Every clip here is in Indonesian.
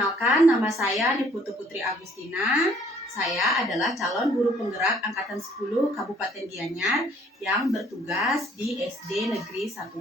Perkenalkan, nama saya Niputu Putri Agustina. Saya adalah calon guru penggerak Angkatan 10 Kabupaten Gianyar yang bertugas di SD Negeri 1.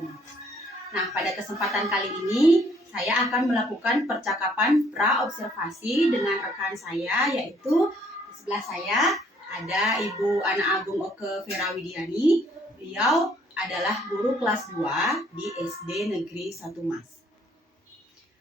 Nah, pada kesempatan kali ini, saya akan melakukan percakapan pra-observasi dengan rekan saya, yaitu di sebelah saya ada Ibu Ana Agung Oke Vera Widiani. Beliau adalah guru kelas 2 di SD Negeri 1 Mas.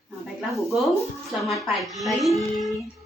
Nah, baiklah Bu Gong, selamat pagi.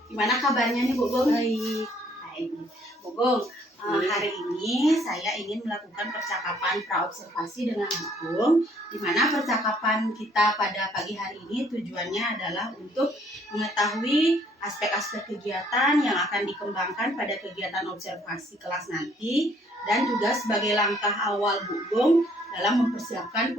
Gimana kabarnya nih Bu Gong? Baik. Bu Gong, hari ini saya ingin melakukan percakapan pra-observasi dengan Bu Gong, di mana percakapan kita pada pagi hari ini tujuannya adalah untuk mengetahui aspek-aspek kegiatan yang akan dikembangkan pada kegiatan observasi kelas nanti, dan juga sebagai langkah awal Bu Gong dalam mempersiapkan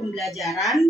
pembelajaran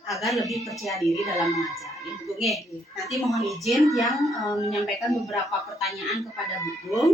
agar lebih percaya diri dalam mengajar. Ya, Bu Gong, nanti mohon izin yang menyampaikan beberapa pertanyaan kepada Bu Gong.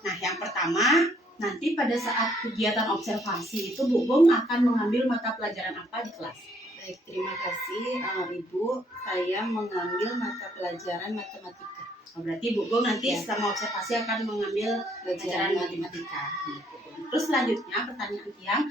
Nah, yang pertama, nanti pada saat kegiatan observasi itu Bu Gong akan mengambil mata pelajaran apa di kelas? Baik, terima kasih Ibu. Saya mengambil mata pelajaran matematika. Berarti Bu Gong nanti selama observasi akan mengambil pelajaran matematika. Terus selanjutnya pertanyaan Tiang,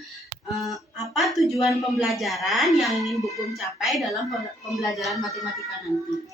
apa tujuan pembelajaran yang ingin Bu Gong capai dalam pembelajaran matematika nanti?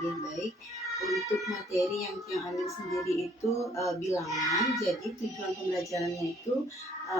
Ya, baik. Untuk materi yang ambil sendiri itu bilangan. Jadi tujuan pembelajarannya itu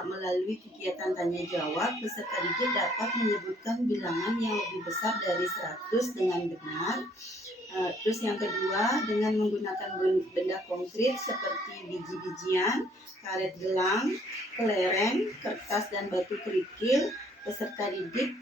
melalui kegiatan tanya jawab, peserta didik dapat menyebutkan bilangan yang lebih besar dari 100 dengan benar. Terus yang kedua, dengan menggunakan benda konkret seperti biji-bijian, karet gelang, kelereng, kertas, dan batu kerikil, peserta didik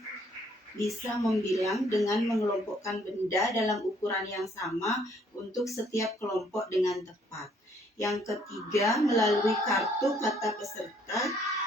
bisa membilang dengan mengelompokkan benda dalam ukuran yang sama untuk setiap kelompok dengan tepat. Yang ketiga, melalui kartu kata peserta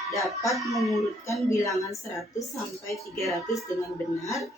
dapat mengurutkan bilangan 100 sampai 300 dengan benar.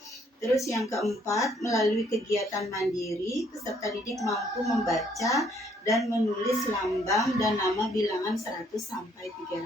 Terus yang keempat, melalui kegiatan mandiri, peserta didik mampu membaca dan menulis lambang dan nama bilangan 100 sampai 300.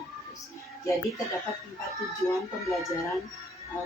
Jadi terdapat 4 tujuan pembelajaran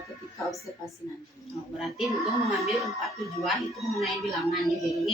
ketika observasi nanti. Berarti Bu Gong mengambil 4 tujuan itu mengenai bilangan ya Bu Gong.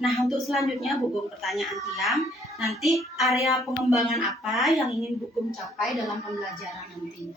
Nah, untuk selanjutnya Bu Gong, pertanyaan Tiang, nanti area pengembangan apa yang ingin Bu Gong capai dalam pembelajaran nanti?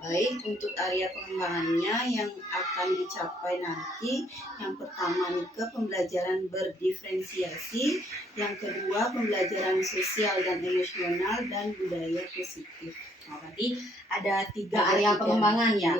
Baik, untuk area pengembangannya yang akan dicapai nanti, yang pertama pembelajaran berdiferensiasi, yang kedua pembelajaran sosial dan emosional, dan budaya positif. Berarti ada 3 area pengembangan ya.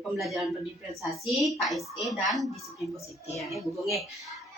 Pembelajaran berdiferensiasi, KSE, dan disiplin positif ya Bu Gong.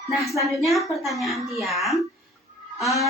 Nah, selanjutnya pertanyaan Tiang,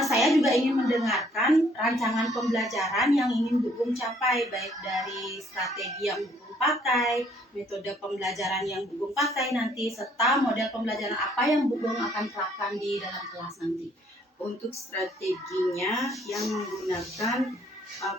saya juga ingin mendengarkan rancangan pembelajaran yang ingin Bu Gong capai, baik dari strategi yang Bu Gong pakai, metode pembelajaran yang Bu Gong pakai nanti, serta model pembelajaran apa yang Bu Gong akan terapkan di dalam kelas nanti. Untuk strateginya yang menggunakan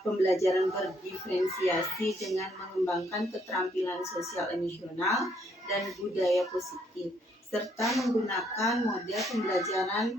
pembelajaran berdiferensiasi dengan mengembangkan keterampilan sosial emosional dan budaya positif, serta menggunakan model pembelajaran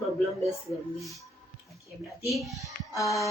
problem based learning. Oke, berarti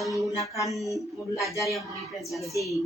menggunakan modul ajar yang berdiferensiasi.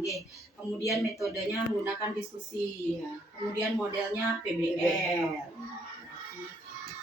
Kemudian metodenya menggunakan diskusi. Kemudian modelnya PBL.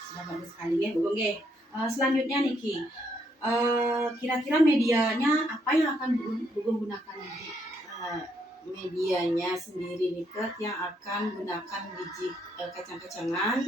Sudah bagus sekali ya Bu Gong. Selanjutnya Niki, kira-kira medianya apa yang akan Bu Gong gunakan nanti? Medianya sendiri yang akan gunakan biji kacang-kacangan,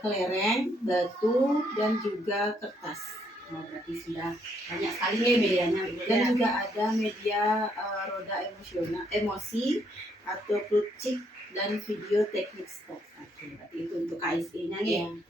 kelereng, batu, dan juga kertas. Berarti sudah banyak sekali nih medianya. Dan juga ada media roda emosi atau flucik dan video teknik stop. Berarti itu untuk KSE-nya nih.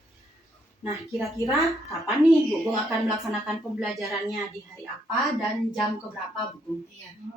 Nah, kira-kira kapan nih Bu Gong akan melaksanakan pembelajarannya, di hari apa dan jam keberapa Bu Gong?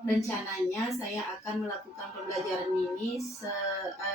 Rencananya saya akan melakukan pembelajaran ini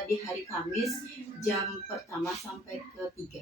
di hari Kamis jam pertama sampai ke-3.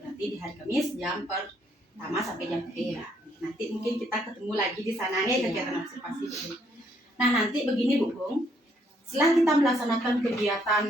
Berarti di hari Kamis jam pertama sampai jam ke-3. Nanti mungkin kita ketemu lagi di sana nih kegiatan observasi. Nah, nanti begini Bu Gong, setelah kita melaksanakan kegiatan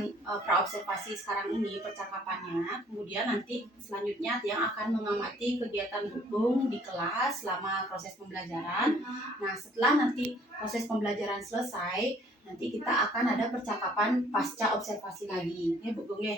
pra-observasi sekarang ini, percakapannya, kemudian nanti selanjutnya Tiang akan mengamati kegiatan Bu Gong di kelas selama proses pembelajaran. Nah, setelah nanti proses pembelajaran selesai, nanti kita akan ada percakapan pasca observasi lagi, ya Bu Gong ya.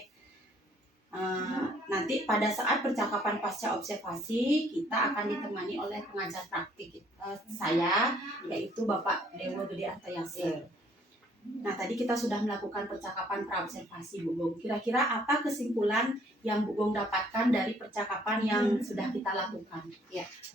Nanti pada saat percakapan pasca observasi kita akan ditemani oleh pengajar praktik saya, yaitu Bapak Dewo Gede Artayasir. Nah, tadi kita sudah melakukan percakapan praobservasi, Bu Gong. Kira-kira apa kesimpulan yang Bu Gong dapatkan dari percakapan yang sudah kita lakukan?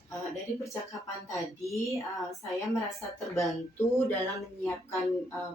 Dari percakapan tadi, saya merasa terbantu dalam menyiapkan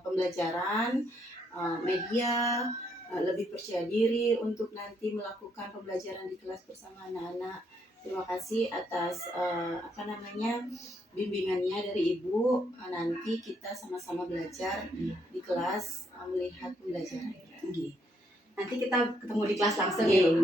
pembelajaran, media, lebih percaya diri untuk nanti melakukan pembelajaran di kelas bersama anak-anak. Terima kasih atas bimbingannya dari Ibu. Nanti kita sama-sama belajar di kelas, melihat pembelajaran. Nanti kita ketemu di kelas langsung ya, Bu.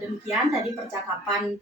Demikian tadi percakapan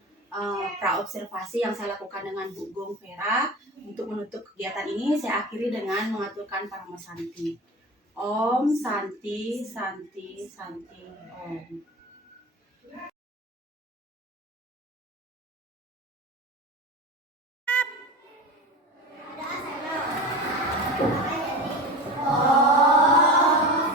praobservasi yang saya lakukan dengan Bu Gong Vera. Untuk menutup kegiatan ini saya akhiri dengan mengaturkan Parama Santi. Om Santi Santi Santi Om.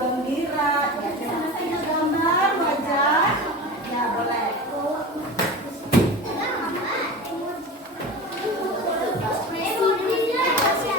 Gembira, ya, sama saja gambar wajah boleh.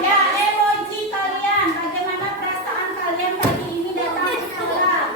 Ya, emoji kalian. Bagaimana perasaan kalian pagi ini datang ke sekolah?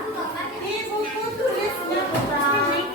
Di buku tulisnya bukan.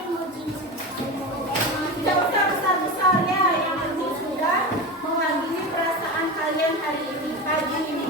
Tidak usah besar-besar ya. Yang penting sudah mewakili perasaan kalian hari ini, pagi ini.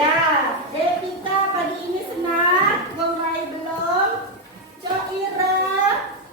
Ya, Devita pagi ini senang. Gongrai belum? Coira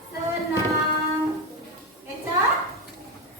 senang. Eca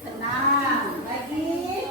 senang. Lagi.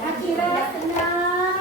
Akira senang.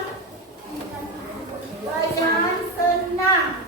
Bayan senang.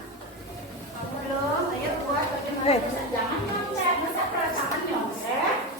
Kamu belum? Ayo buat bagaimana? Jangan nyontek. Masa perasaan nyontek?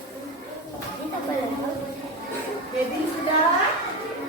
Baby sudah?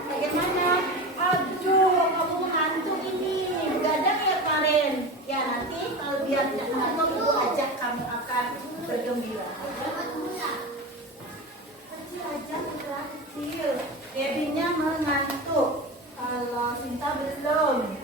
Bagaimana? Aduh, kamu ngantuk ini. Begadang ya Karen? Ya nanti kalau biar tidak ngantuk, ibu ajak kamu akan bergembira. Kecil aja, putra kecil. Babynya mengantuk. Kalau Sinta belum.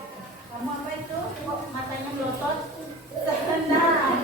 Kamu apa itu? Kok matanya melotot? Senang.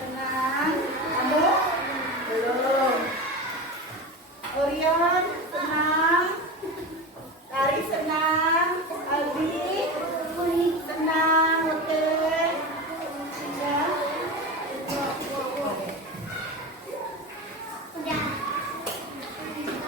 Senang. Kamu? Belum. Orion senang, Tari senang, Aldi senang, oke. Ya.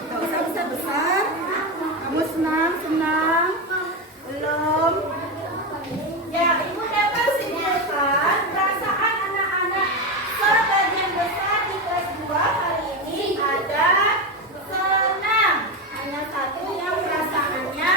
Gak usah besar-besar. Kamu senang, belum. Ya, ibu dapat simpulkan perasaan anak-anak sebagian besar di kelas 2 hari ini ada senang. Hanya satu yang perasaannya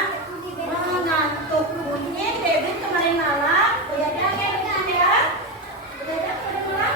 mengantuk. Mungkin David kemarin malam begadang ya benar ya? Begadang kemarin malam?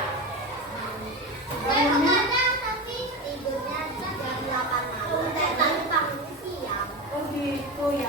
Tapi tidurnya jam 8 malam. Tadi bangunnya siang. Oh gitu ya.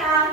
Nah,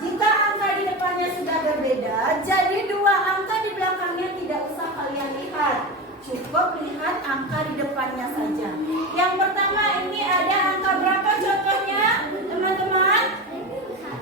jika angka di depannya sudah berbeda, jadi dua angka di belakangnya tidak usah kalian lihat. Cukup lihat angka di depannya saja. Yang pertama ini ada angka berapa contohnya, teman-teman?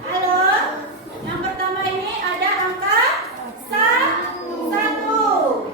Halo? Yang pertama ini ada angka 1.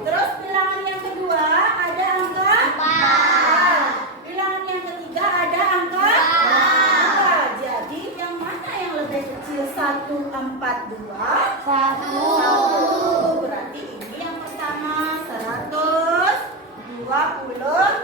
Terus bilangan yang kedua ada angka 4. Bilangan yang ketiga ada angka 4. Jadi yang mana yang lebih kecil? 1, 4, 2? 1. Berarti ini yang pertama 123.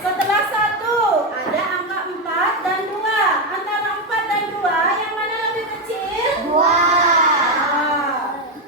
Setelah 1 ada angka 4 dan 2. Antara 4 dan 2 yang mana lebih kecil? 2.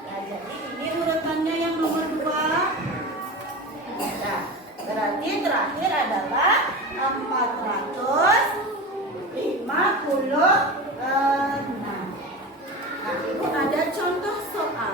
Nah, jadi ini urutannya yang nomor 2. Nah, berarti terakhir adalah 456. Nah, ibu ada contoh soal.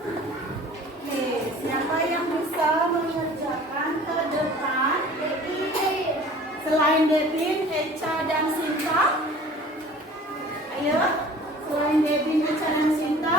Oke, siapa yang bisa mengerjakan ke depan? Selain Devin, Eca, dan Sinta. Ayo, selain Devin, Eca, dan Sinta.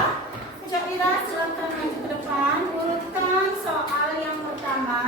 Coira, silakan maju ke depan. Urutkan soal yang pertama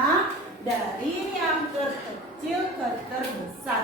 dari yang terkecil ke terbesar.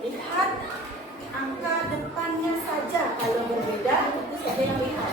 Lihat angka depannya saja. Kalau berbeda, itu saja yang lihat.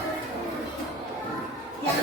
Ya,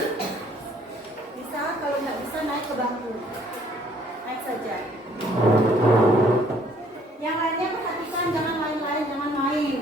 bisa. Kalau nggak bisa, naik ke bangku. Naik saja. Yang lainnya perhatikan, jangan lain-lain, jangan main.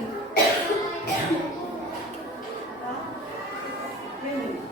Ini.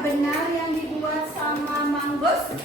benar yang dibuat sama Manggus?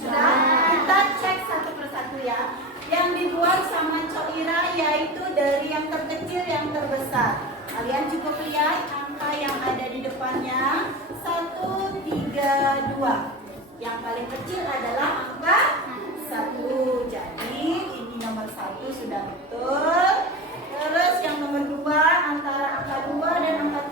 Sudah? Kita cek satu persatu ya. Yang dibuat sama Cok Ira yaitu dari yang terkecil yang terbesar. Kalian cukup lihat angka yang ada di depannya 1, 3, 2. Yang paling kecil adalah angka 1. Jadi ini nomor 1 sudah betul. Terus yang nomor 2 antara angka 2 dan angka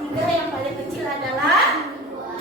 3 yang paling kecil adalah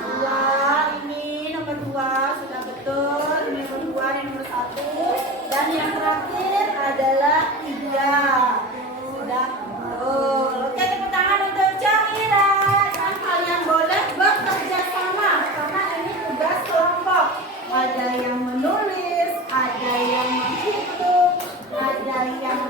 2. Ini nomor 2 sudah betul. Ini nomor 2, ini nomor 1. Dan yang terakhir adalah 3. Sudah betul. Oke, tepuk tangan untuk Cahira. Dan kalian boleh bekerja sama karena ini tugas kelompok. Ada yang menulis, ada yang menghitung, ada yang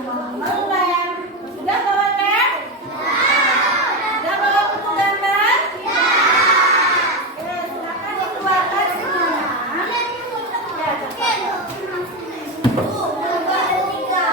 mengelem. Sudah bawa lem? Sudah bawa buku gambar? Oke, silakan dikeluarkan semuanya. Ya,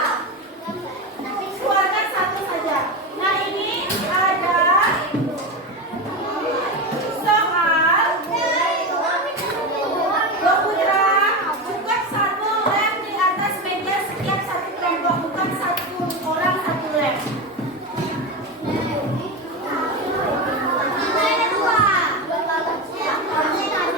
keluarkan satu saja. Nah, ini ada soal Dua Putra. Buka satu lem di atas meja setiap satu kelompok, bukan satu orang satu lem.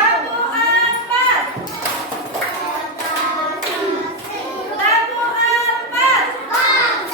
Kamu empat. Kamu empat.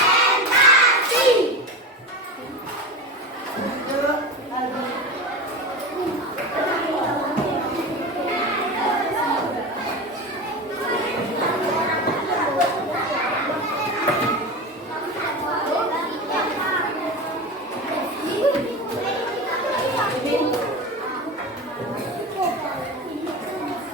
Konsentrasi. Duduk lagi.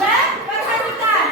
Dan perhatikan.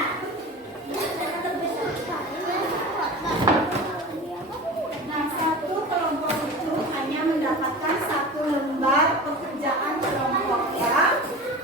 Nah, satu kelompok itu hanya mendapatkan satu lembar pekerjaan kelompok ya.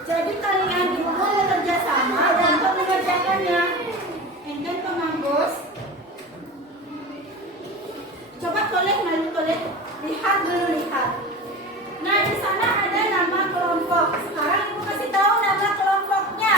Jadi kalian itu bekerja sama untuk mengerjakannya. Enten pemanggus. Coba toleh, lihat dulu lihat. Nah, di sana ada nama kelompok. Sekarang ibu kasih tahu nama kelompoknya.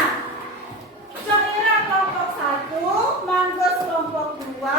Cahira kelompok 1, Manggus kelompok 2,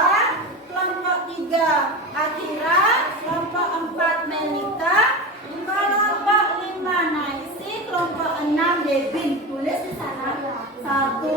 kelompok 3 Atira, kelompok 4 Melita, kelompok 5 Naisi, kelompok 6 Devin. Tulis di sana 1, 2,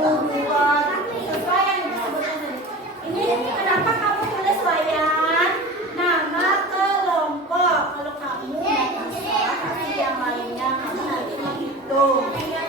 sesuai yang disebutkan tadi. Ini kenapa kamu tulis Wayan? Nama kelompok. Kalau kamu nggak bisa kasih yang lainnya, kamu nanti menghitung. Ya.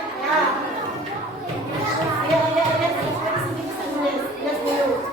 Lihat dulu.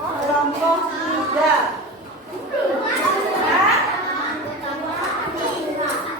Kelompok 3. Ya.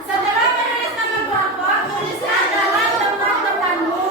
Setelah menulis nama kelompok, tulislah dalam lembar depanmu.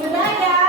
Sudah ya?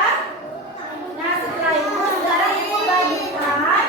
Nah, setelah itu sekarang ibu bagikan.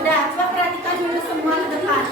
Udah, coba perhatikan dulu semua ke depan.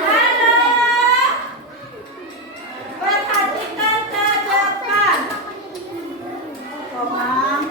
Halo. Perhatikan ke depan. Komang.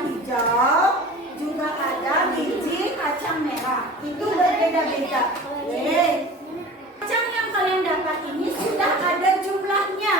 Hijau. Juga ada biji kacang merah. Itu berbeda-beda. Kacang yang kalian dapat ini sudah ada jumlahnya.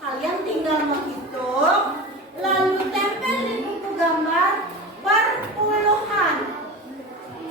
Kalian tinggal menghitung, lalu tempel di buku gambar perpuluhan.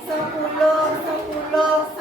10, 10, 10.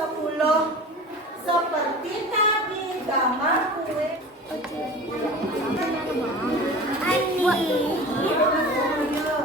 Seperti tadi gambar kue.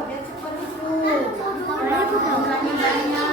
Biar cepat itu. Gambarnya banyak.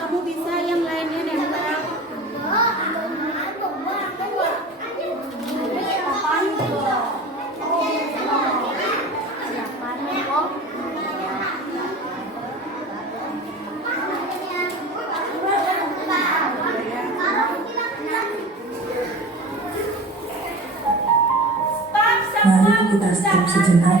Mari kita stop sejenak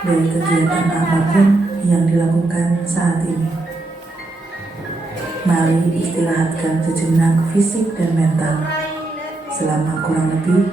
dari kegiatan apapun yang dilakukan saat ini. Mari istirahatkan sejenak fisik dan mental selama kurang lebih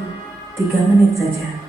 3 menit saja.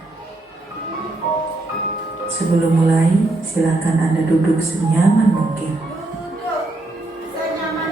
Sebelum mulai, silakan Anda duduk senyaman mungkin.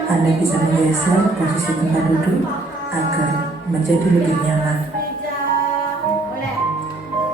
Anda bisa menggeser posisi tempat duduk agar menjadi lebih nyaman.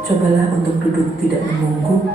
Cobalah untuk duduk tidak membungkuk,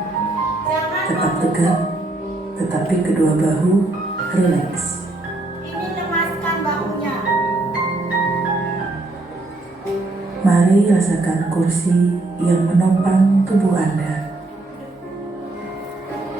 tetap tegak, tetapi kedua bahu rileks. Ini lemaskan bahunya. Mari rasakan kursi yang menopang tubuh Anda.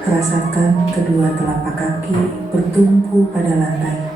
Rasakan kedua telapak kaki bertumpu pada lantai.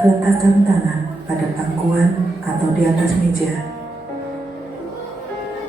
Letakkan tangan pada pangkuan atau di atas meja.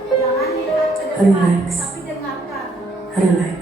Jangan lihat ke depan, Relax. tapi dengarkan. Relax.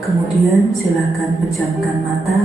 Kemudian silakan pejamkan mata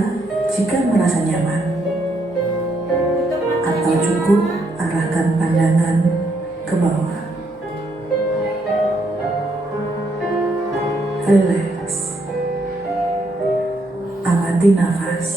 jika merasa nyaman, atau cukup arahkan pandangan ke bawah. Relax. Amati nafas.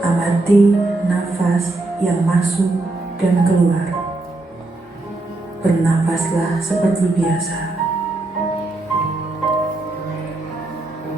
Amati nafas yang masuk dan keluar. Bernafaslah seperti biasa.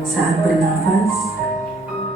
Saat bernafas,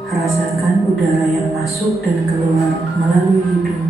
rasakan udara yang masuk dan keluar melalui hidung.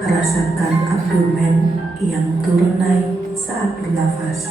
Rasakan abdomen yang turun naik saat bernafas.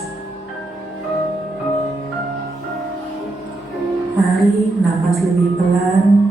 Mari nafas lebih pelan,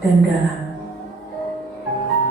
dan dalam.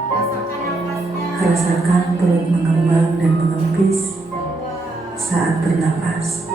Rasakan nafasnya. Rasakan perut mengembang dan mengempis saat bernafas.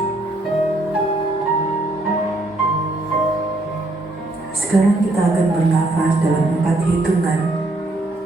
Sekarang kita akan bernafas dalam 4 hitungan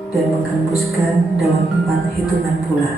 dan menghembuskan dalam 4 hitungan pula.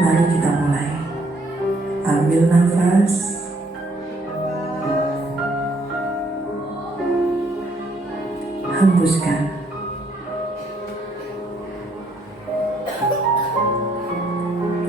Mari kita mulai. Ambil nafas. Hembuskan.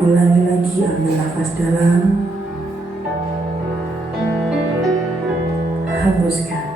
Ulangi lagi, ambil nafas dalam. Hembuskan.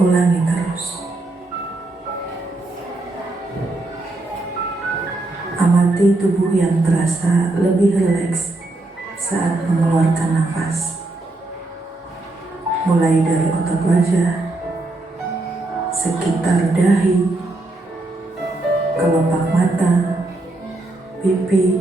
Ulangi terus. Amati tubuh yang terasa lebih rileks saat mengeluarkan nafas. Mulai dari otot wajah, sekitar dahi, kelopak mata, pipi,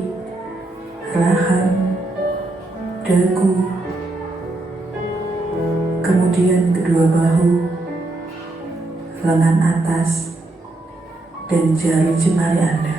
rahang, dagu, kemudian kedua bahu, lengan atas, dan jari jemari Anda.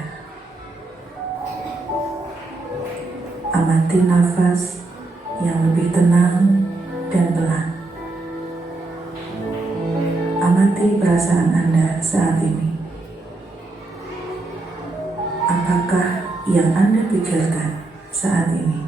Amati nafas yang lebih tenang dan pelan. Amati perasaan Anda saat ini. Apakah yang Anda pikirkan saat ini?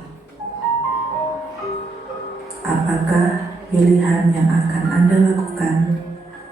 Apakah pilihan yang akan Anda lakukan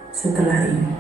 setelah ini?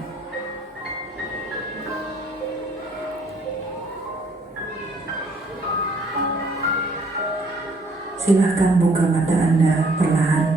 Silahkan buka mata Anda perlahan.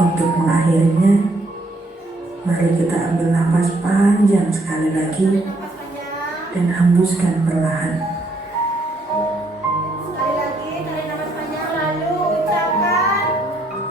Untuk mengakhirinya, mari kita ambil nafas panjang sekali lagi dan hembuskan perlahan. Sekali lagi, tarik nafas panjang, lalu ucapkan.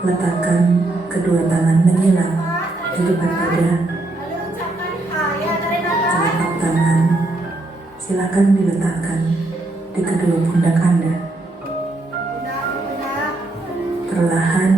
Letakkan kedua tangan menyilang di depan dada. Lalu ucapkan ha. Ya, tarik nafas. Telapak tangan silakan diletakkan di kedua pundak Anda. Pundak. Perlahan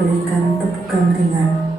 berikan tepukan ringan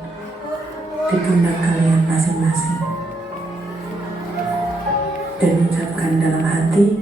di pundak kalian masing-masing. Dan ucapkan dalam hati,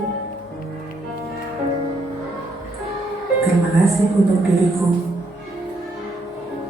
terima kasih untuk diriku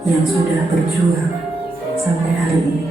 yang sudah berjuang sampai hari ini.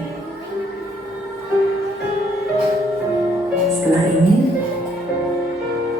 Setelah ini,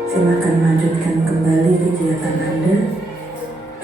Silakan melanjutkan kembali kegiatan Anda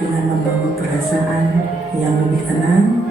dengan membawa perasaan yang lebih tenang,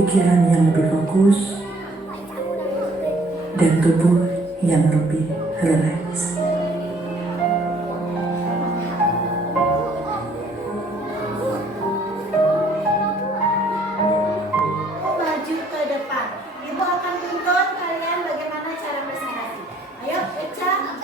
pikiran yang lebih fokus, dan tubuh yang lebih rileks. Maju ke depan. Ibu akan tuntut kalian bagaimana cara presentasi. Ayo, Eca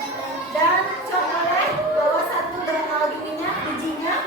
dan Cok oleh bawa satu bijinya.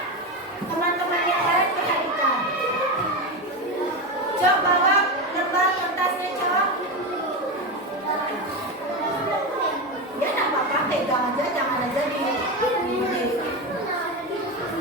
Teman-teman yang lain perhatikan. Cok bawa lembar kertasnya, Cok. Ya, tak apa-apa, pegang aja, jangan aja di.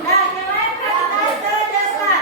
Nah, yang lain perhatikan ke depan.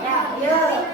Ya, yuk.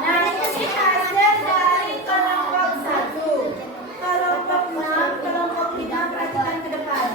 Nah, ini hasil dari kelompok 1. Kelompok 6, kelompok 5 perhatikan ke depan.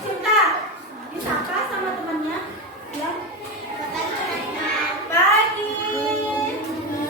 Cinta, disapa sama temannya. Ya. Pagi.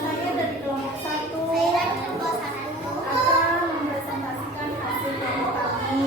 Saya dari kelompok 1 akan mempresentasikan hasil kelompok kami. Ya.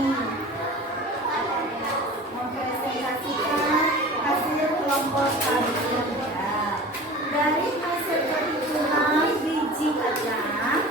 Dari hasil perhitungan biji kacang,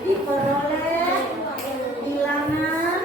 diperoleh bilangan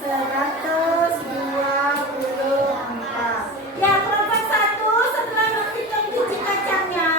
124. Ya, kelompok 1 setelah menghitung biji kacangnya,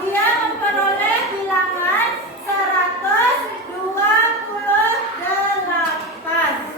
dia memperoleh bilangan 128.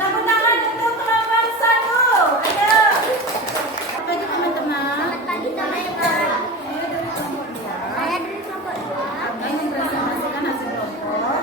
Tepuk tangan untuk kelompok 1. Ayo. Apa itu teman-teman? Saya dari kelompok 2. Kami mempresentasikan hasil kelompok.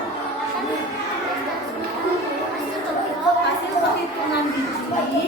Hasil perhitungan biji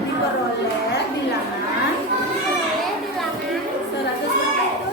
diperoleh bilangan 100 berapa itu?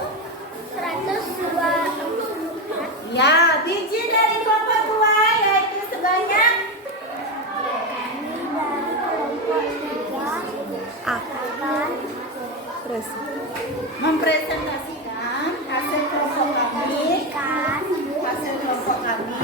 Ya, biji dari kelompok 2 yaitu sebanyak mempresentasikan hasil kelompok kami. Hasil kelompok kami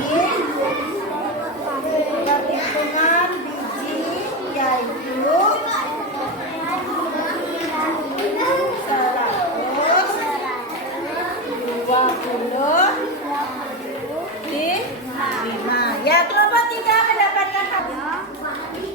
perhitungan biji yaitu 125. Ya, kelompok 3 mendapatkan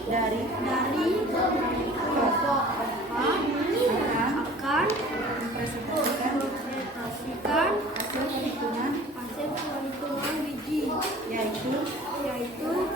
dari kelompok akan mempresentasikan hasil perhitungan biji yaitu 100.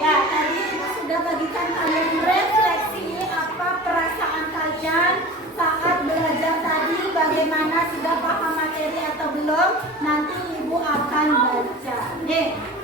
Ya, tadi Ibu sudah bagikan kalian refleksi apa perasaan kalian saat belajar tadi, bagaimana sudah paham materi atau belum. Nanti Ibu akan baca.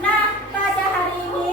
Nah, pada hari ini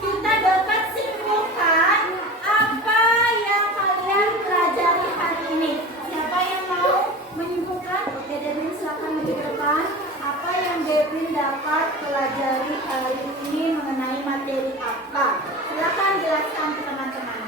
kita dapat simpulkan apa yang kalian pelajari hari ini. Siapa yang mau menyimpulkan? Oke, Devin silakan maju ke depan. Apa yang Devin dapat pelajari hari ini mengenai materi apa? Silakan jelaskan ke teman-teman.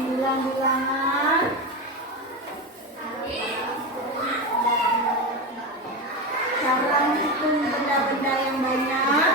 Bilang-bilangan. Cara menghitung benda-benda yang banyak.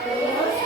Terus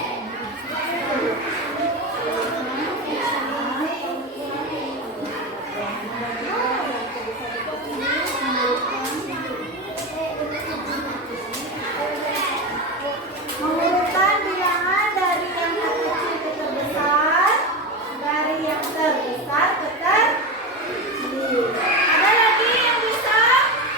mengurutkan bilangan dari yang terkecil ke terbesar.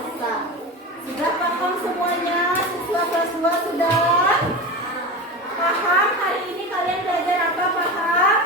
besar. Sudah paham semuanya? Siswa kelas 2 sudah? Paham? Hari ini kalian belajar apa? Paham?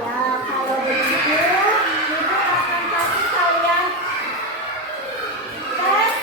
Ya, kalau begitu, Ibu akan kasih kalian tes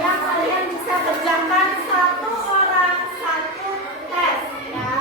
yang kalian bisa kerjakan satu orang satu tes, ya.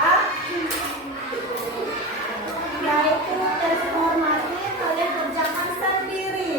Yaitu tes normatif kalian kerjakan sendiri.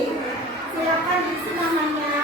Silakan isi namanya.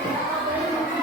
Silakan isi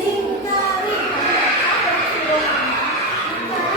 Lingkari. Lingkari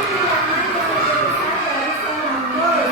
bilangan yang lebih besar dari 100.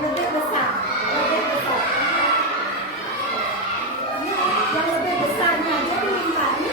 Lebih besar. Yang lebih besarnya aja dilingkari.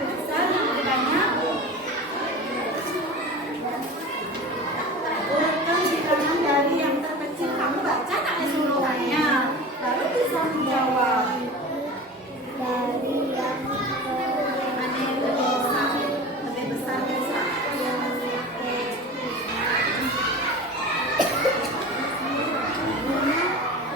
Besar yang lebih banyak. Urutkan bilangan dari yang terkecil. Kamu baca tak keseluruhannya, baru bisa menjawab. Dari yang Mana yang lebih besar? Lebih besar besar.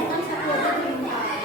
Bukan satu aja dilingkari.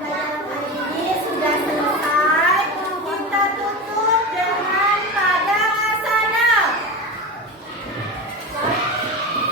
Pelajaran hari ini sudah selesai. Kita tutup dengan pada asana.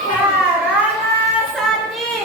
Karangasati.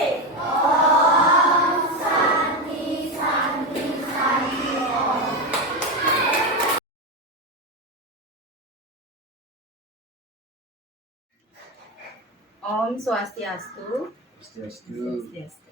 Om Swastiastu. Swastiastu.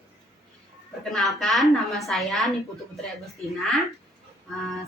Perkenalkan, nama saya Niputu Putri Agustina.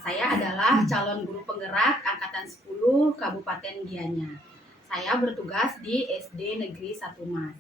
Saya adalah calon guru penggerak Angkatan 10 Kabupaten Gianyar. Saya bertugas di SD Negeri 1 Mas.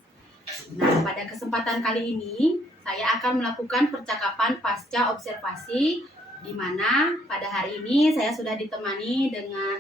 Nah, pada kesempatan kali ini, saya akan melakukan percakapan pasca observasi, di mana pada hari ini saya sudah ditemani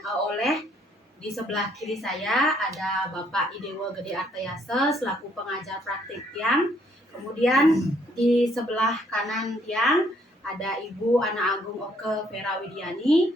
oleh di sebelah kiri saya ada Bapak Idewo Gede Artayase selaku pengajar praktik Tiang. Kemudian di sebelah kanan Tiang ada Ibu Ana Agung Oke Vera Widiani.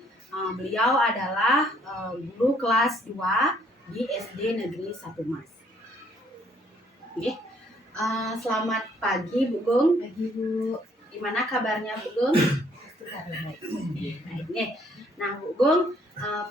Beliau adalah guru kelas 2 di SD Negeri 1 Mas. Oke. Selamat pagi Bu Gung. Pagi Bu. Gimana kabarnya Bu Gung? Baik. Nah Bu Gung,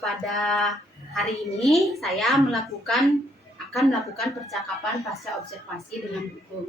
pada hari ini saya akan melakukan percakapan pasca observasi dengan Bu Gung,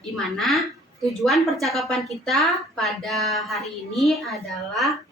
di mana tujuan percakapan kita pada hari ini adalah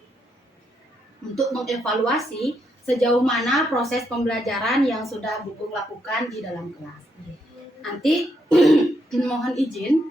untuk mengevaluasi sejauh mana proses pembelajaran yang sudah Bu Gung lakukan di dalam kelas. Nanti mohon izin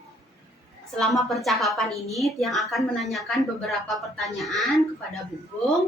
selama percakapan ini yang akan menanyakan beberapa pertanyaan kepada Bu Gung.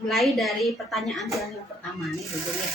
Mulai dari pertanyaan yang pertama nih Bu Gung ya.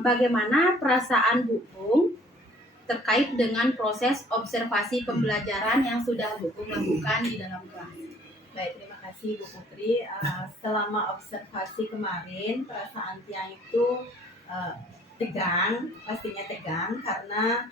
Bagaimana perasaan Bu Gung terkait dengan proses observasi pembelajaran yang sudah Bu Gung lakukan di dalam kelas? Baik, terima kasih Bu Putri. Selama observasi kemarin, perasaan Tiang itu tegang, pastinya tegang karena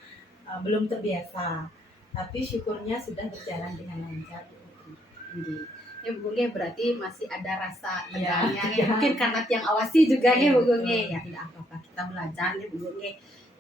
belum terbiasa. Tapi syukurnya sudah berjalan dengan lancar Bu Putri. Ya Bu Gung, berarti masih ada rasa Iya. tegangnya ya. Mungkin karena Tiang awasi juga ya Bu Gung ya. Tidak apa-apa, kita belajar ya Bu Gung.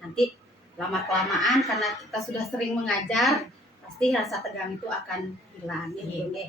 Nanti lama kelamaan karena kita sudah sering mengajar, pasti rasa tegang itu akan hilang ya Bu Gung.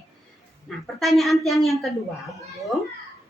Nah, pertanyaan yang kedua Bu Gung.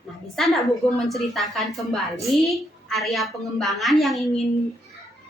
Nah, bisa enggak Bu Gung menceritakan kembali area pengembangan yang ingin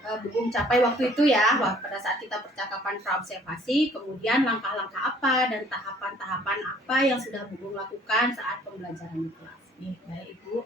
Bu Gung capai waktu itu ya, pada saat kita percakapan praobservasi, kemudian langkah-langkah apa dan tahapan-tahapan apa yang sudah Bu Gung lakukan saat pembelajaran di kelas. Baik Ibu.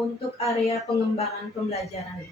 Untuk area pengembangan pembelajaran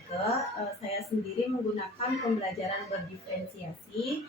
saya sendiri menggunakan pembelajaran berdiferensiasi,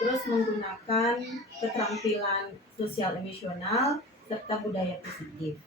terus menggunakan keterampilan sosial emosional serta budaya positif.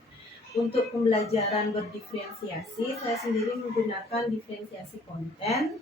Untuk pembelajaran berdiferensiasi, saya sendiri menggunakan diferensiasi konten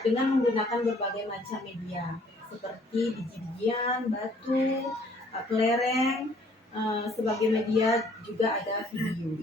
dengan menggunakan berbagai macam media seperti biji-bijian, batu, kelereng, sebagai media juga ada video.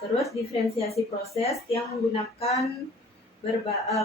Terus diferensiasi proses yang menggunakan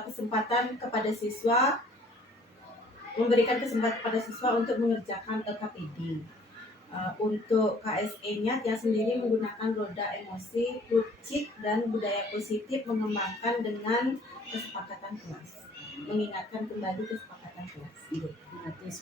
kesempatan kepada siswa, memberikan kesempatan kepada siswa untuk mengerjakan LKPD. Untuk KSE-nya yang sendiri menggunakan roda emosi, Lutcik, dan budaya positif mengembangkan dengan kesepakatan kelas, mengingatkan kembali kesepakatan kelas.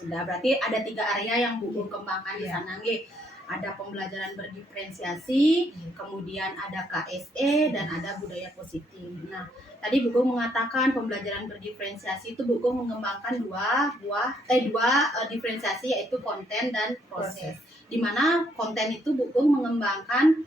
Berarti ada 3 area yang Bu Gung kembangkan di sana nggih. Ada pembelajaran berdiferensiasi, kemudian ada KSE dan ada budaya positif. Nah, tadi Bu Gung mengatakan pembelajaran berdiferensiasi itu Bu Gung mengembangkan dua diferensiasi, yaitu konten dan proses. Di mana konten itu Bu Gung mengembangkan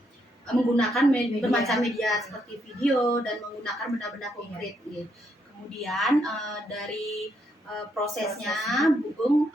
menggunakan bermacam media seperti video dan menggunakan benda-benda konkret. Kemudian dari prosesnya Bu Gung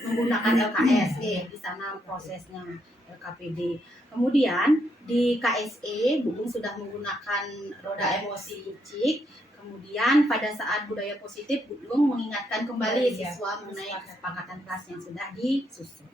menggunakan LKS di sana prosesnya LKPD. Kemudian di KSE Bu Gung sudah menggunakan roda emosi Lutcik. Kemudian pada saat budaya positif Bu Gung mengingatkan kembali siswa mengenai kesepakatan kelas yang sudah disusun.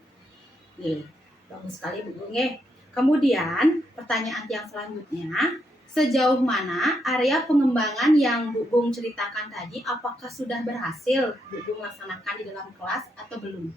Bagus sekali Bu Gung ya. Kemudian pertanyaan yang selanjutnya, sejauh mana area pengembangan yang Bu Gung ceritakan tadi, apakah sudah berhasil Bu Gung laksanakan di dalam kelas atau belum?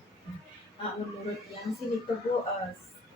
Menurut yang sini Bu,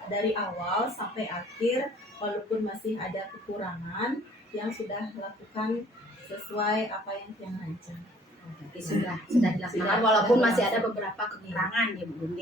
dari awal sampai akhir, walaupun masih ada kekurangan, yang sudah lakukan sesuai apa yang Tiang rancang. Jadi sudah dilaksanakan walaupun masih ada beberapa kekurangan ya Bu Gung.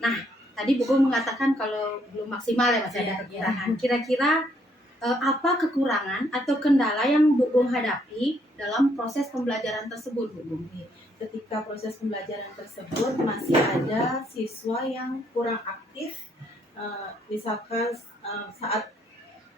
Nah, tadi Bu Gung mengatakan kalau belum maksimal ya masih ada kekurangan. Kira-kira apa kekurangan atau kendala yang Bu Gung hadapi dalam proses pembelajaran tersebut Bu Gung? Ketika proses pembelajaran tersebut masih ada siswa yang kurang aktif, misalkan saat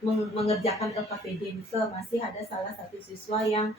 mengerjakan LKPD masih ada salah satu siswa yang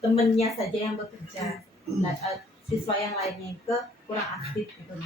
temennya saja yang bekerja, siswa yang lainnya itu kurang aktif gitu.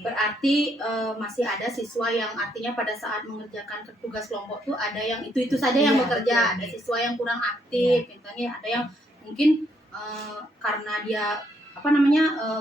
Berarti masih ada siswa yang artinya pada saat mengerjakan tugas kelompok tuh ada yang itu saja yang bekerja, ada siswa yang kurang aktif, misalnya ada yang mungkin karena dia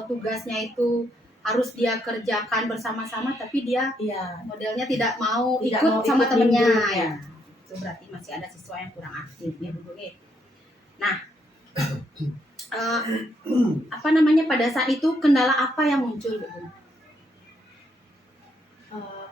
tugasnya itu harus dia kerjakan bersama-sama tapi dia modelnya tidak mau ikut sama temennya ya. Itu berarti masih ada siswa yang kurang aktif ya Bu Gung. Nah, pada saat itu kendala apa yang muncul Bu Gung?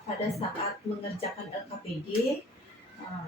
Pada saat mengerjakan LKPD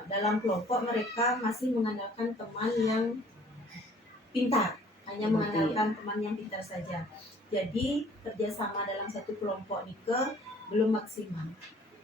dalam kelompok mereka masih mengandalkan teman yang pintar, hanya mengandalkan teman yang pintar saja. Jadi kerjasama dalam satu kelompok belum maksimal.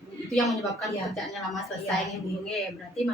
Itu yang menyebabkan pekerjaannya lama selesai Bu Gung. Berarti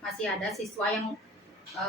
masih ada siswa yang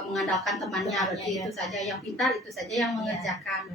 mengandalkan temannya, berarti itu saja yang pintar, itu saja yang mengerjakan.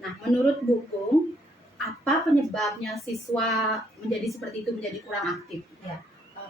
Nah, menurut Bu Gung, apa penyebabnya siswa menjadi seperti itu, menjadi kurang aktif?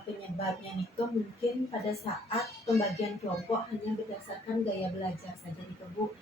Penyebabnya mungkin pada saat pembagian kelompok hanya berdasarkan gaya belajar saja Bu,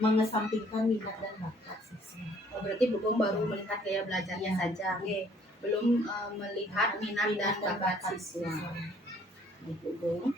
mengesampingkan minat dan bakat siswa. Berarti Bu Gung baru melihat gaya belajarnya saja, belum melihat minat dan bakat siswa. Bu Gung.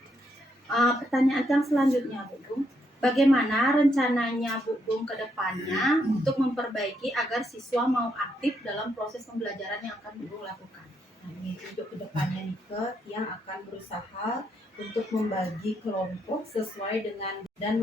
Pertanyaan yang selanjutnya Bu Gung, bagaimana rencananya Bu Gung ke depannya untuk memperbaiki agar siswa mau aktif dalam proses pembelajaran yang akan Bu Gung lakukan? Untuk kedepannya yang akan berusaha untuk membagi kelompok sesuai dengan dan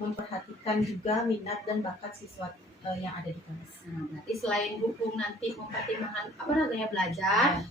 memperhatikan juga minat dan bakat siswa yang ada di kelas. Berarti selain Bu Gung nanti mempertimbangkan gaya belajar,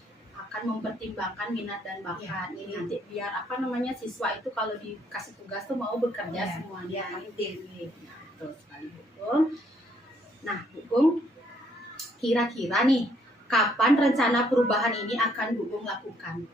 akan mempertimbangkan minat dan bakat. Ini nanti biar siswa itu kalau dikasih tugas tuh mau bekerja semuanya. Nah, betul sekali Bu Gung. Nah, Bu Gung, kira-kira nih kapan rencana perubahan ini akan Bu Gung lakukan?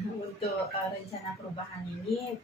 Untuk rencana perubahan ini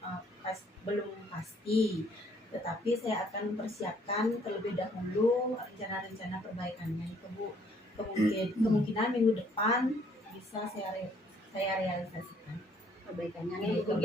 belum pasti, tetapi saya akan mempersiapkan terlebih dahulu rencana-rencana perbaikannya itu Bu. Kemungkinan minggu depan bisa saya realisasikan Perbaikannya nih Bu Gung.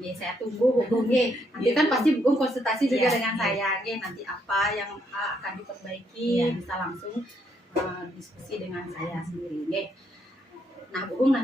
Ya, saya tunggu Bu Gung. Nanti kan pasti Bu Gung konsultasi juga dengan saya. Nanti apa yang akan diperbaiki bisa langsung diskusi dengan saya sendiri. Nah, Bu Gung,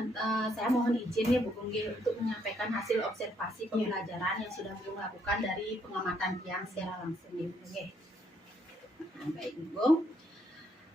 saya mohon izin ya Bu Gung untuk menyampaikan hasil observasi pembelajaran yang sudah Bu Gung lakukan dari pengamatan tiang secara langsung Bu Gung. Nah, baik Bu Gung.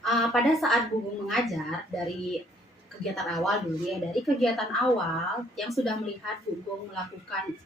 Pada saat Bu Gung mengajar dari kegiatan awal dulu dari kegiatan awal yang sudah melihat Bu Gung melakukan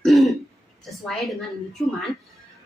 sesuai dengan ini, cuman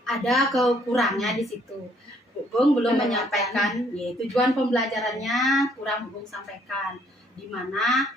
ada kekurangannya di situ. Bu Gung belum menyampaikan tujuan pembelajarannya, kurang Bu Gung sampaikan. Di mana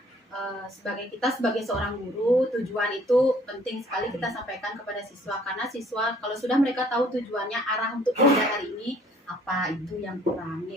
sebagai seorang guru, tujuan itu penting sekali kita sampaikan kepada siswa, karena siswa kalau sudah mereka tahu tujuannya, arah untuk belajar hari ini apa, itu yang kurang.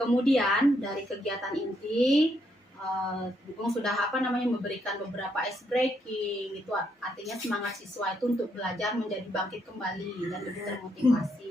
Kemudian dari kegiatan inti Bu Gung sudah memberikan beberapa ice breaking, itu artinya semangat siswa itu untuk belajar menjadi bangkit kembali dan lebih termotivasi.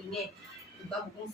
Juga Bu Gung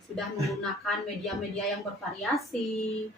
sudah menggunakan media-media yang bervariasi,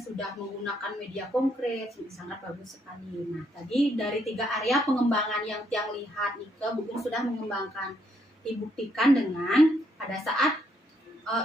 sudah menggunakan media konkret, sangat bagus sekali. Nah, tadi dari 3 area pengembangan yang tiang lihat Bu Gung sudah mengembangkan, dibuktikan dengan pada saat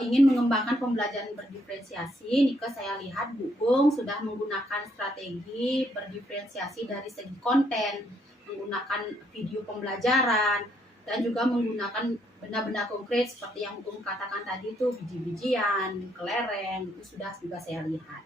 ingin mengembangkan pembelajaran berdiferensiasi, saya lihat Bu Gung sudah menggunakan strategi berdiferensiasi dari segi konten, menggunakan video pembelajaran, dan juga menggunakan benda-benda konkret seperti yang Bu Gung katakan tadi itu biji-bijian, kelereng, itu sudah juga saya lihat.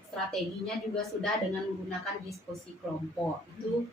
Strateginya juga sudah dengan menggunakan diskusi kelompok, itu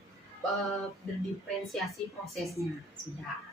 berdiferensiasi prosesnya sudah.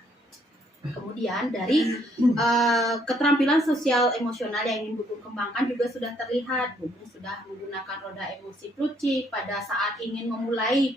Kemudian dari keterampilan sosial emosional yang ingin Bu Gung kembangkan juga sudah terlihat. Bu Gung sudah menggunakan roda emosi Plutchik pada saat ingin memulai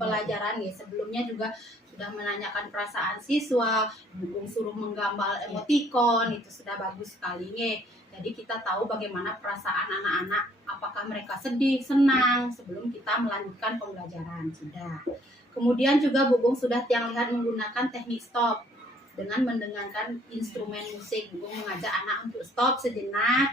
pelajaran. Sebelumnya juga sudah menanyakan perasaan siswa, Bu Gung suruh menggambar emoticon, itu sudah bagus sekali. Jadi kita tahu bagaimana perasaan anak-anak, apakah mereka sedih, senang, sebelum kita melanjutkan pembelajaran sudah. Kemudian juga Bu Gung sudah tiang lihat menggunakan teknik stop. Dengan mendengarkan instrumen musik, Bu Gung mengajak anak untuk stop sejenak,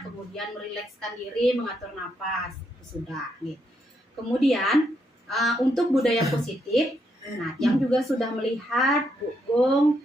kemudian merilekskan diri, mengatur nafas, itu sudah. Kemudian untuk budaya positif, yang juga sudah melihat Bu Gung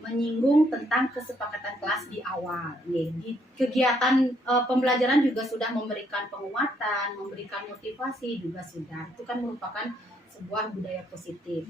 menyinggung tentang kesepakatan kelas di awal. Di kegiatan pembelajaran juga sudah memberikan penguatan, memberikan motivasi juga sudah. Itu kan merupakan sebuah budaya positif.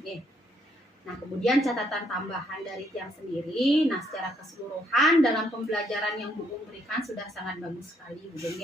Nah, kemudian catatan tambahan dari tiang sendiri, secara keseluruhan dalam pembelajaran yang Bu Gung berikan sudah sangat bagus sekali, Bu Gung.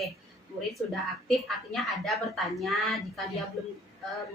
Murid sudah aktif, artinya ada bertanya jika dia belum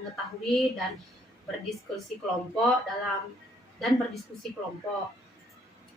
mengetahui, dan berdiskusi kelompok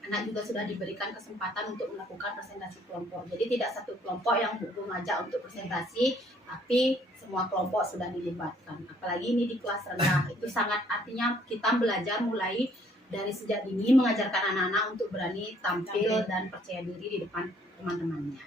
Anak juga sudah diberikan kesempatan untuk melakukan presentasi kelompok. Jadi tidak satu kelompok yang Bu Gung ngajak untuk presentasi, tapi semua kelompok sudah dilibatkan. Apalagi ini di kelas rendah, itu sangat artinya kita belajar mulai dari sejak dini mengajarkan anak-anak untuk berani tampil dan percaya diri di depan teman-temannya.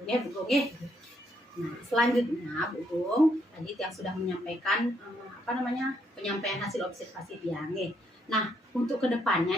Itu ya Bu Gung. Nah, selanjutnya Bu Gung tadi yang sudah menyampaikan penyampaian hasil observasi tiang. Nah, untuk kedepannya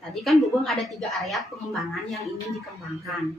tadi kan Bu Gung ada 3 area pengembangan yang ingin dikembangkan.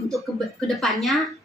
Untuk kedepannya,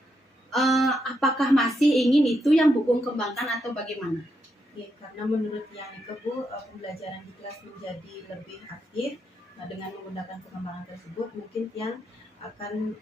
apakah masih ingin itu yang Bu Gung kembangkan atau bagaimana? Karena menurut yang Bu, pembelajaran di kelas menjadi lebih aktif. Dengan menggunakan pengembangan tersebut, mungkin yang akan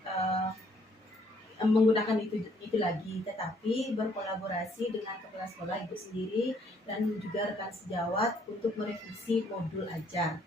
menggunakan itu lagi, tetapi berkolaborasi dengan kepala sekolah itu sendiri dan juga rekan sejawat untuk merevisi modul ajar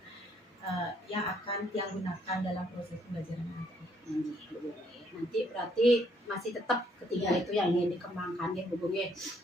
yang akan tiang gunakan dalam proses pembelajaran nanti. Nanti berarti masih tetap ketiga itu yang ingin dikembangkan Bu Gung,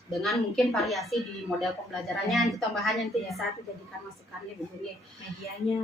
dengan mungkin variasi di model pembelajarannya, itu tambahan yang bisa dijadikan masukannya Bu Gung. Medianya.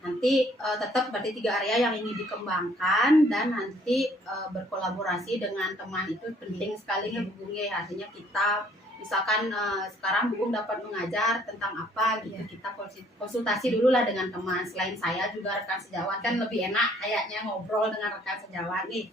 Nanti tetap berarti 3 area yang ingin dikembangkan dan nanti berkolaborasi dengan teman itu penting sekali ya Bu Gung ya. Artinya kita misalkan sekarang Bu Gung dapat mengajar tentang apa gitu, kita konsultasi dulu lah dengan teman. Selain saya juga rekan sejawat kan lebih enak kayaknya ngobrol dengan rekan sejawat nih.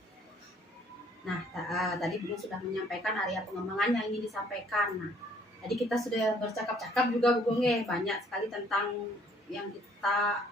Nah, tadi Bu Gung sudah menyampaikan area pengembangan yang ingin disampaikan. Nah, tadi kita sudah bercakap-cakap juga Bu Gung ya, banyak sekali tentang yang kita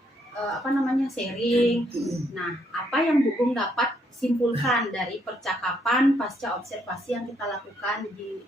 sharing. Nah, apa yang Bu Gung dapat simpulkan dari percakapan pasca observasi yang kita lakukan di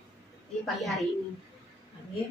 pagi hari ini?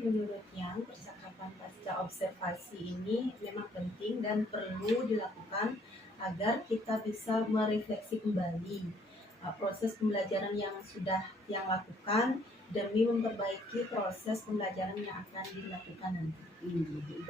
Menurut Yang, percakapan pasca observasi ini memang penting dan perlu dilakukan agar kita bisa merefleksi kembali proses pembelajaran yang sudah yang lakukan demi memperbaiki proses pembelajaran yang akan dilakukan nanti.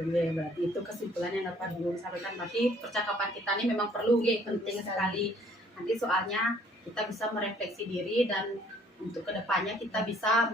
Berarti itu kesimpulan yang dapat Bu Gung sampaikan. Berarti percakapan kita ini memang perlu penting sekali. Nanti soalnya kita bisa merefleksi diri dan untuk kedepannya kita bisa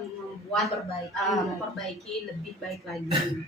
memperbaiki lebih baik lagi.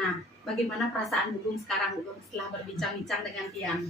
Nah, bagaimana perasaan Bu Gung sekarang Bu Gung setelah berbincang-bincang dengan Tiang?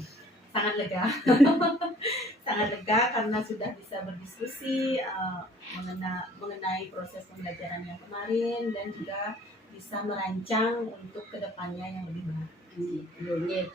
Sangat lega. Sangat lega karena sudah bisa berdiskusi mengenai proses pembelajaran yang kemarin dan juga bisa merancang untuk kedepannya yang lebih baik.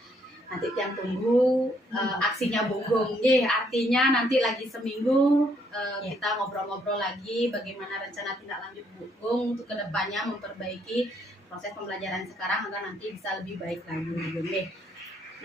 Nanti Tiang tunggu aksinya Bu Gung. Artinya nanti lagi seminggu kita ngobrol-ngobrol lagi bagaimana rencana tindak lanjut Bu Gung untuk kedepannya memperbaiki proses pembelajaran sekarang agar nanti bisa lebih baik lagi Bu Gung.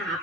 Nah,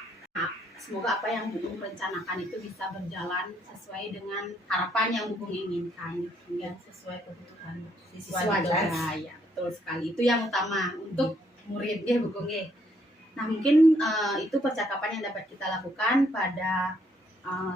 semoga apa yang Bu Gung rencanakan itu bisa berjalan sesuai dengan harapan yang Bu Gung inginkan. Dan sesuai kebutuhan Siswa juga, ya betul sekali. Itu yang utama untuk murid Bu Gung. Nah, mungkin itu percakapan yang dapat kita lakukan pada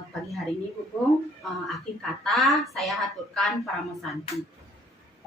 pagi hari ini Bu Gung. Akhir kata saya haturkan Paramo Santi.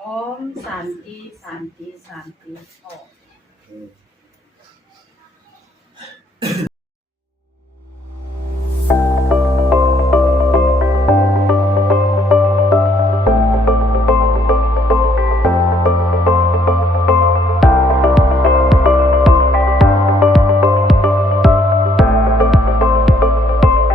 Om Santi Santi Santi Om.